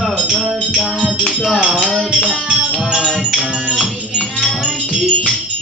करता दुःखहर्ता माता विघ्नाची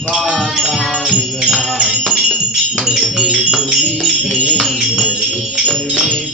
माता विघ्नाची गुरुवी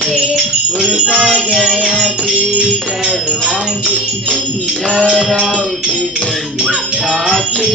पे कृपा जयाची सर्वांगी सुंदरावती जन्मताची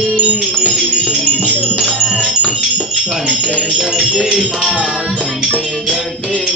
कंठे जटे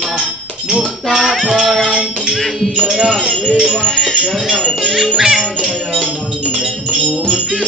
मा मुक्ता फळांची जय देवा जय देवा जय मंगलमूर्ती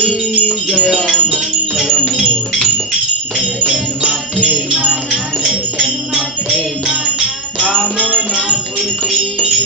जय मंगलमूर्ती जय जन्माते जन्माते कामना मूर्ती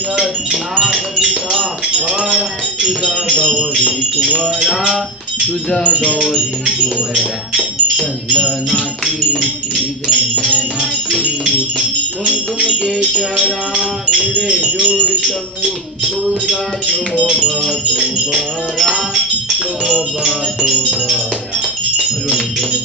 रत्नागरिता वरा तुझा गौरी कुवरा तुझा गौरी कुवरा चंदनाची उठी कुमकुम केशरा इडे जोड समूह तुझा शोभा तो बरा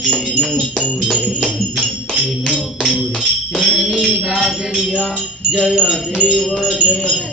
दीनु पुरे चरणी गाजरिया जय देव जय